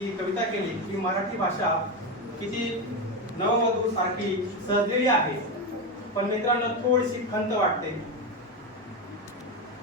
ही कविता केली की मराठी भाषा किती नववधू सारखी सजलेली आहे. पण मित्रांनो, थोडीशी खंत वाटते.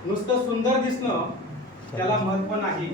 नुसतं सुंदर दिसणं त्याला महत्व नाही,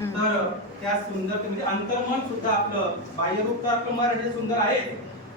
तर त्या सुंदरतेमध्ये अंतर्मन सुद्धा आपलं बाह्यरूप तर आपलं मराठी सुंदर आहे,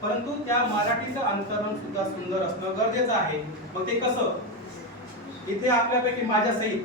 परंतु त्या मराठीचं अंतर्मन सुद्धा सुंदर असणं गरजेचं आहे. मग ते कसं? इथे आपल्यापैकी माझ्या सहित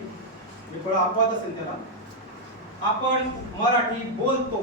मी थोडा अपवाद असेल त्याला, आपण मराठी बोलतो,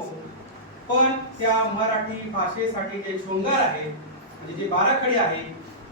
पण त्या मराठी भाषेसाठी जे शृंगार आहे, म्हणजे जी बाराखडी आहे,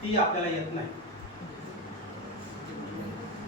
ती आपल्याला येत नाही.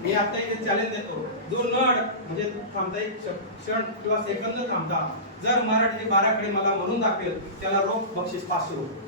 मी आता इथे चॅलेंज देतो, जो नड म्हणजे थांबता एक क्षण किंवा सेकंद थांबता जर मराठी बाराखडी मला म्हणून दाखवेल, त्याला रोख बक्षीस 500 रुपये.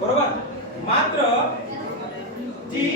बरोबर? मात्र जी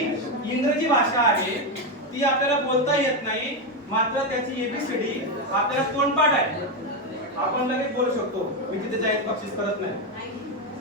इंग्रजी भाषा आहे ती आपल्याला बोलता येत नाही, मात्र त्याची एबीसीडी आपल्याला तोंडपाठ आहे, आपण लगेच बोलू शकतो. मी तिथे जाहीर बक्षीस करत नाही,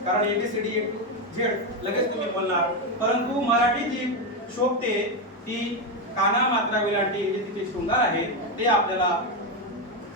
कारण एबीसीडी ए टू झेड लगेच तुम्ही बोलणार. परंतु मराठी जी शोभते ती काना मात्रा वेलांटी जे तिचे शृंगार आहे ते आपल्याला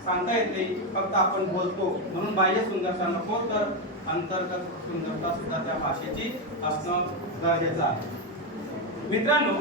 सांगता येत नाही, फक्त आपण बोलतो. म्हणून बाह्य सुंदरता नको, तर अंतर्गत सुंदरता सुद्धा त्या भाषेची असणं गरजेचं आहे. मित्रांनो,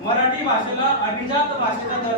मराठी भाषेला अभिजात भाषेचा दर्जा